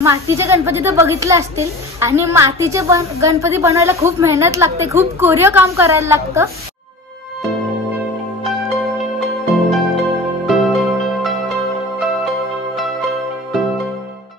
मातीचे गणपती तर बघितले असतील आणि मातीचे गणपती बनवायला खूप मेहनत लागते, खूप कोरीव काम करायला लागतं।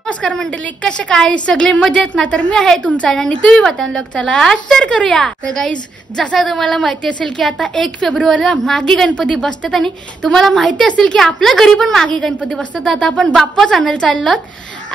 नमस्कार मंडळी, कसे काय सगळे मजेत ना? तर मी आहे तुमचा आणि तुम्ही बतान चला शेअर करूया। तर गाईज, जसा तुम्हाला माहिती असेल की आता 1 फेब्रुवारीला मागी गणपती बसतात आणि तुम्हाला माहिती असेल की आपल्या घरी पण मागी गणपती बसतात। आता आपण बाप्पाच आणायला चाललो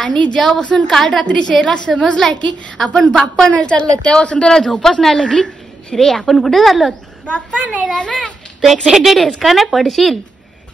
आणि जेव्हापासून काल रात्री श्रेयला समजलाय की आपण बाप्पा आणायला चाललो तेव्हापासून त्याला झोपच नाही लागली। श्रेय, आपण कुठे चाललो? बाप्पा आणायला ना। तू एक्साइटेड आहेस का? नाही पडशील?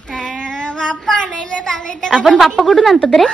बाप्पा आणायला चाललोय। आपण बाप्पा कुठून आणतात रे?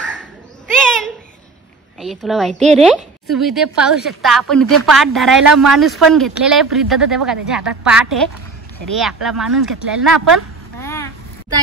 पेन। तुला माहितीये रे? तुम्ही इथे पाहू शकता, आपण इथे पाठ धरायला माणूस पण घेतलेला आहे। प्रीता तर ते बघा, त्याच्या हातात पाठ आहे। अरे, आपला माणूस घेतलेला ना आपण।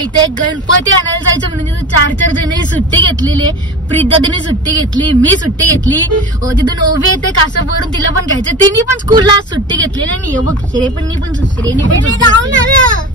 इथे गणपती आणायला जायचं म्हणजे 4 जणांनी सुट्टी घेतलेली आहे। प्रीता तिने सुट्टी घेतली, मी सुट्टी घेतली, तिथून ओवी येते कासापूरवरून, तिला पण घ्यायचं। तिने पण स्कूलला सुट्टी घेतलेली आणि बघ श्रेयने पण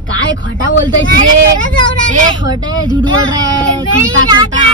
काय खोटा बोलतोय श्रेय? खोटा झूठ बोल रहा है, खोटा।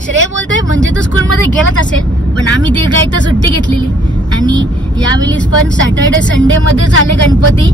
श्रेय बोलतोय म्हणजे तो स्कूल मध्ये गेलाच असेल, पण आम्ही ते काय तर सुट्टी घेतलेली आणि यावेळेस पण सॅटर्डे संडे मध्ये झाले गणपती।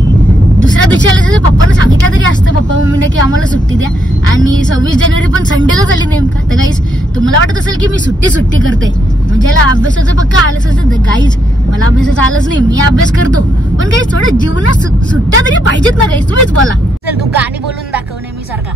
दुसऱ्या दिवशी आले पप्पांना सांगितलं तरी असतं पप्पा मम्मीने की आम्हाला सुट्टी द्या, आणि 26 जानेवारी पण संडेला झाली नेमका। तर गाईज, तुम्हाला वाटत असेल की मी सुट्टी करते म्हणजे याला अभ्यासाचं पक्का आलंच असेल। गाईज, मला अभ्यासाचं आलंच नाही, मी अभ्यास करतो, पण गाईज थोडं जीवनात सुट्ट्या तरी पाहिजेत ना गाईज? तुम्हीच बोला। चल, तू गाणी बोलून दाखव नेहमी सारखा।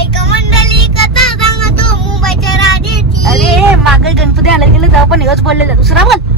ऐका मंडळी, कथा सांगतो मुंबईच्या राजाची। अरे, मागे गणपती आला गेलं तेव्हा पण हेच बोललेला। दुसरा बोल।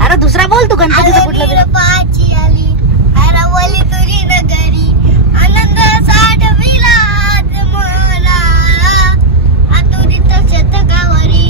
अरे दुसरा बोल तू, गणपतीचा कुठला तरी। आली अरवली तुझी नगरी, आनंद साठविला आज मला, आतुरीत शतकावरी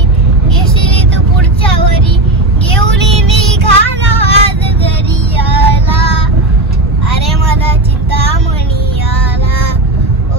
येशील तू पुढच्या वरी, घेऊन निघाला आज घरी आला, अरे मला चिंतामणी आला, ओ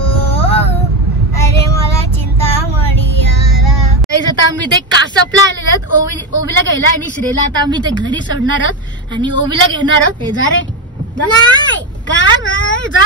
अरे मला चिंतामणी आला। आता आम्ही ते कासपला आलेले आहोत ओवीला घ्यायला आणि श्रेयला आता आम्ही ते घरी सोडणार आहोत आणि ओवीला घेणार आहोत। हे जा रे, नाही का नाही जा,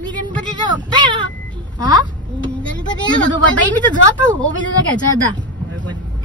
मी गणपतीचा भक्त आहे ना। हा, गणपती तू बताई नाही तर जा तू, ओवीला घ्यायचा आता।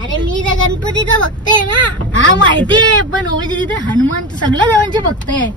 अरे मी तर गणपतीचा भक्त आहे ना। हा माहितीये, पण ओवीची तिथे हनुमान सगळ्या देवांचे भक्त आहे,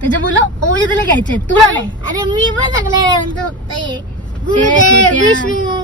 त्याच्या मुलं ओवीचे तुला घ्यायचे, तुला नाही। अरे मी पण सगळ्या देवांचा भक्त आहे, गुरुदेव, विष्णू,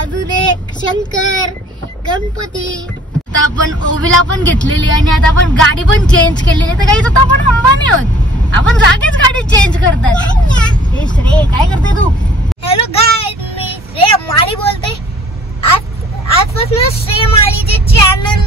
अजून एक शंकर, गणपती। आता आपण ओवीला पण घेतलेली आणि आता आपण गाडी पण चेंज केलेली। तर काही आता आपण अंबानी आहोत, आपण जागेच गाडी चेंज करतात। हे श्रेय, काय करते तू? हॅलो गाईज, मी श्रेय माळी बोलते। आजपासून श्रेय माळीचे चॅनल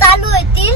चालू होतील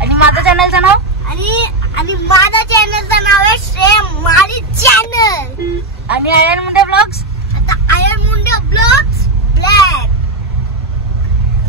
आणि माझं चॅनलचं नाव आणि माझ्या चॅनलचं नाव आहे श्रेय माळी चॅनल आणि आयन मुंडे ब्लॉग्स। आता आयन मुंडे ब्लॉग्स ब्लॅक।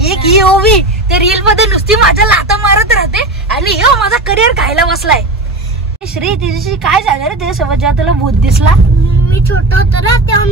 एक ही ओवी ते रील मध्ये नुसती माझ्या लाता मारत राहते आणि हो माझा करिअर खायला बसलाय। श्री, तिच्याशी काय झालं रे? त्याच्यासोबत जेव्हा तुला भूत दिसला? मी छोटा होतो ना तेव्हा।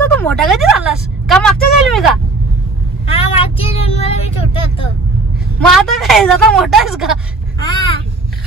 तू मोठा कधी झालास का? मागच्या जन्मी का? हा, मागच्या जन्माला मी छोटा होतो। मग आता काय, आता मोठा आहेस का? हा।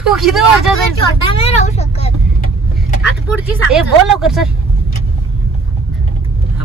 तू किती वर्षाचा आहे? छोटा नाही राहू शकत। आता पुढची सांग, बोल लवकर सर।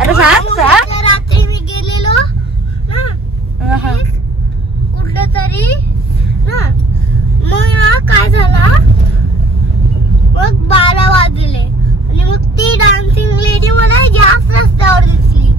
अरे सांग। रात्री मी गेलेलो ना कुठलं तरी ना, मग काय झाला, मग 12 वाजले आणि मग ती डान्सिंग लेडी मला याच रस्त्यावर दिसली।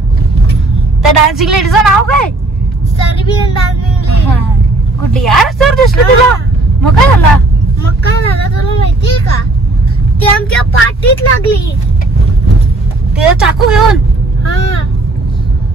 त्या डान्सिंग लेडीचं नाव काय? Serbian dancing lady. कुठली यार सर दिसली तुला? मग काय झालं तुला माहितीये का? ती आमच्या पाठीत लागली, ते चाकू घेऊन। हा,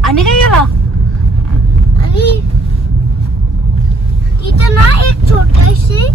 आणि काय केलं? आणि इथं ना एक छोटीशी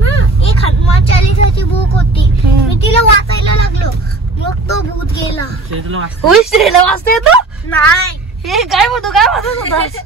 ना एक हनुमान चालीसाची बुक होती, मी तिला वाचायला लागलो, मग तो भूत गेला। श्रेयला वाचता येतो? नाही। हे काय बोलतो होतास?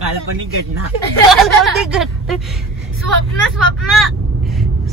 काल्पनिक घटना, स्वप्न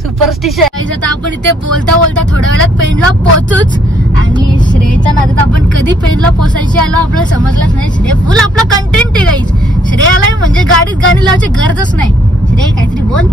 सुपरस्टिशन। आता आपण इथे बोलता थोड्या वेळात पेनला पोहोचूच आणि श्रेयच्या नादात आपण कधी पेनला पोचायची आलो आपल्याला समजलंच नाही। श्रेय फुल आपला कंटेंट आहे गाईज। श्रेय आलाय म्हणजे गाडीत गाणी लावायची गरजच नाही। श्रेय काहीतरी बोल।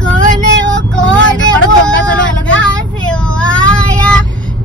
कोण आहे वो कोण है वो,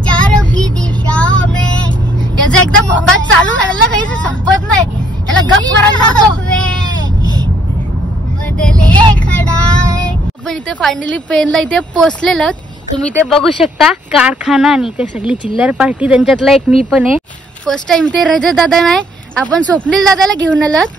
चारों की दिशा में एकदा भोंगा चालू झालेला काही संपत नाही, त्याला गप करायला नको. आपण इथे फायनली पेनला इथे पोहोचलेलो. तुम्ही ते बघू शकता कारखाना आणि ते सगळी चिल्लर पार्टी, त्यांच्यातला एक मी पण आहे. फर्स्ट टाइम ते रजत दादा नाही, आपण स्वप्नील दादाला घेऊन आलोत.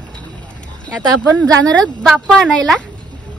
आता आपण जाणार आहोत बाप्पा आणायला.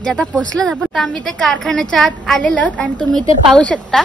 जे आता पोहोचलो आपण, आम्ही ते कारखान्याच्या आत आलेलो आहोत आणि तुम्ही ते पाहू शकता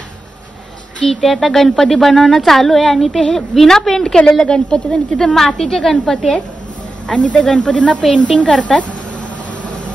की ते आता गणपती बनवणं चालू आहे. आणि ते हे विना पेंट केलेलं गणपती, आणि तिथे मातीचे गणपती आहेत आणि ते गणपतींना पेंटिंग करतात.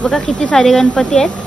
बघा किती सारे गणपती आहेत.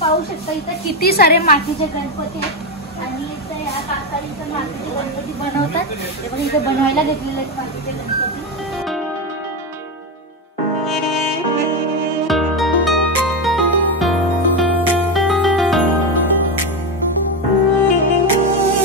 पाहू शकता इथं किती सारे मातीचे गणपती आहेत आणि इथं या काकाने इथं मातीचे गणपती बनवतात. ते पण इथे बनवायला घेतलेले आहेत मातीचे गणपती.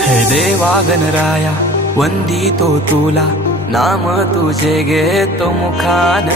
हे देवा गणराया वंदितो तुला, नाम तुझे घेतो मुखान.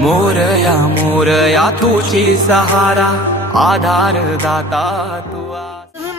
मोरया मोरया तुझी सहारा, आधार दाता तुआ. तुम्ही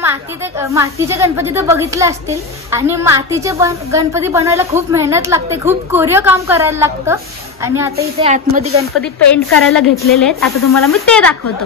मातीचे गणपती तर बघितले असतील आणि मातीचे गणपती बनवायला खूप मेहनत लागते, खूप कोरीव काम करायला लागतं. आणि आता इथे आतमध्ये गणपती पेंट करायला घेतलेले आहेत. आता तुम्हाला मी ते दाखवतो.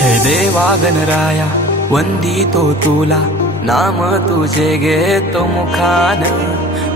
हे देवा गणराया वंदितो तुला, नाम तुझे घेतो मुखान.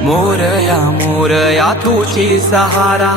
मोरया मोरया तुझी सहारा,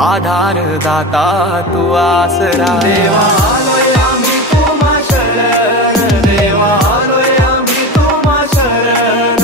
आधार दाता तू आसरा. देवा आलोय आम्ही तुम्हा शरण, देवा आलोय आम्ही तुम्हा शरण.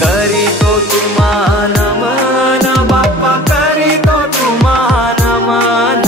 करीतो तुम्हा नमन बाप्पा, करीतो तुम्हा नमन.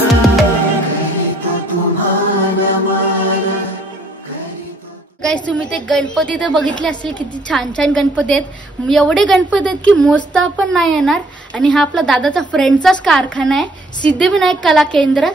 गाईस तुम्ही ते गणपती तर बघितले असतील, किती छान छान गणपती आहेत. एवढे गणपती आहेत की मोजता पण नाही येणार. आणि हा आपला दादाचा फ्रेंडचाच कारखाना आहे, सिद्धिविनायक कला केंद्र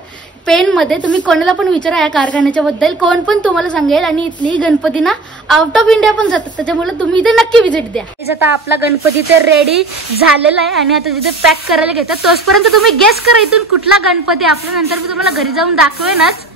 पेन मध्ये. तुम्ही कोणाला पण विचारा या कारखान्याच्या बद्दल, कोण पण तुम्हाला सांगेल. आणि इथली गणपती ना आउट ऑफ इंडिया पण जातात, त्याच्यामुळे तुम्ही इथे नक्की व्हिजिट द्या. आता आपला गणपती तर रेडी झालेला आहे आणि आता तिथे पॅक करायला घेतात. तोपर्यंत तुम्ही गेस करा इथून कुठला गणपती आपल्या. नंतर मी तुम्हाला घरी जाऊन दाखवेनच.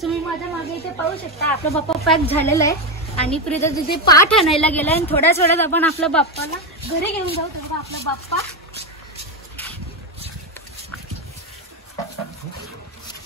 तुम्ही माझ्या मागे इथे पाहू शकता आपला बाप्पा पॅक झालेला आहे आणि प्रीता तिथे पाठ आणायला गेलाय. आणि थोड्याच वेळात आपण आपल्या बाप्पाला घरी घेऊन जाऊ. तेव्हा आपला बाप्पा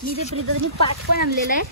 मी ते प्रीतानी पाठ पण आणलेला आहे.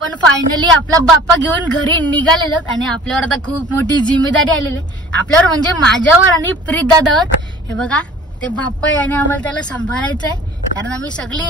पण फायनली आपला बाप्पा घेऊन घरी निघालेलो आणि आपल्यावर आता खूप मोठी जिम्मेदारी आलेली आहे आपल्यावर, म्हणजे माझ्यावर आणि प्रीत दादावर. हे बघा ते बाप्पा याने आम्हाला त्याला सांभाळायचं आहे, कारण आम्ही सगळी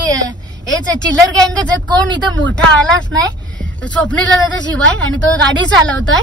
हेच चिल्लर गँगच आहेत. कोण इथं मोठा आलाच नाही स्वप्नीला त्याच्या शिवाय, आणि तो गाडी चालवतोय.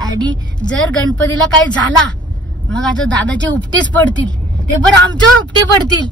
आणि जर गणपतीला काही झाला मग आता दादाचे उपटीच पडतील, ते पण आमच्यावर उपटी पडतील.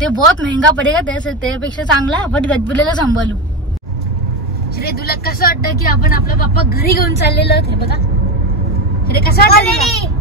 ते बहुत महंगा पडेगा. त्यापेक्षा चांगला आपण गणपतीला सांभाळू. श्री तुला कसं वाटतं की आपण आपला बाप्पा घरी घेऊन चाललेलो आहोत? हे बघा श्री कसं वाटतं?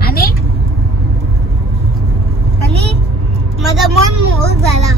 आणि माझा मन मोहक झाला.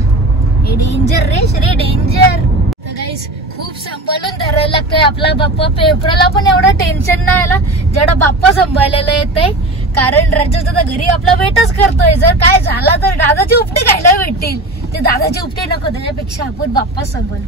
हे डेंजर रे श्री, डेंजर. तर गाईस खूप सांभाळून धरायला लागतोय आपला बाप्पा. पेपराला पण एवढा टेन्शन नाही आला जेवढा बाप्पा सांभाळलेला येतोय, कारण रजत दादा घरी आपला वेटच करतोय. जर काय झाला तर दादाची उपटे खायला भेटतील, ते दादाची उपटे नको, त्याच्यापेक्षा आपण बाप्पा सांभाळू.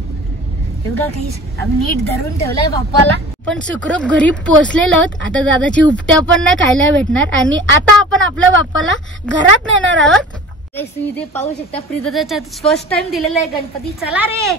एवढा काहीच आम्ही नीट धरून ठेवलाय बाप्पाला. पण सुखरूप घरी पोहोचलेलो आहोत. आता दादाची उपट्या पण नाही खायला भेटणार आणि आता आपण आपल्या बाप्पाला घरात नेणार आहोत. तुम्ही ते पाहू शकता प्रीताच्या फर्स्ट टाइम दिलेला आहे गणपती. चला रे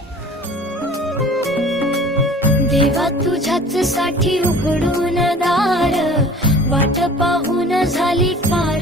देवा तुझ्याच साठी उघडून दार, वाट पाहून झाली फार.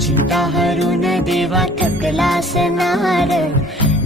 चिंता हरून देवा थकला असणार,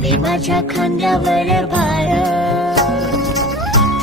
दे माझ्या खांद्यावर भार.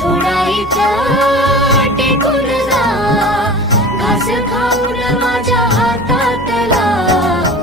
थोडा इथं टेकून जा, घास खाऊन माझ्या हातातला.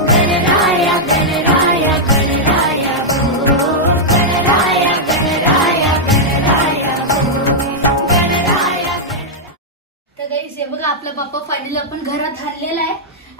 गणराया गणराया गणराया गणराया गणराया गणराया गणराया. तर गाईस हे बघा आपला बाप्पा फायनली आपण घरात आणलेला आहे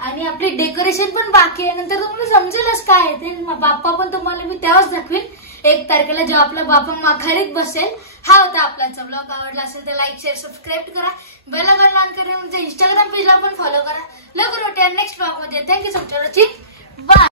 आणि आपली डेकोरेशन पण बाकी आहे. नंतर तुम्हाला समजेलच काय काय ते बाप्पा पण तुम्हाला मी तेव्हाच दाखवेल 1 तारखेला जेव्हा आपला बाप्पा माघारीत बसेल. हा होता आपला ब्लॉग. आवडला असेल तर लाईक शेअर सबस्क्राईब करा, बेल आयकॉन ऑन करा, म्हणजे इंस्टाग्राम पेजला पण फॉलो करा. लवकर भेटूया नेक्स्ट ब्लॉग मध्ये. Thank you so much for watching. Bye.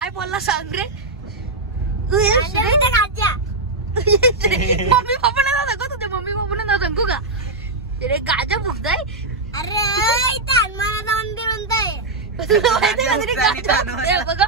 काय बोलला सांग रे. मम्मी पप्पा ना सांगू तुझ्या मम्मी पप्पा ना सांगू का रे गाजा फुकताय. अरे मला म्हणताय बघा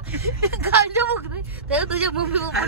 गाजा फुकताय तुझ्या मम्मी पप्पा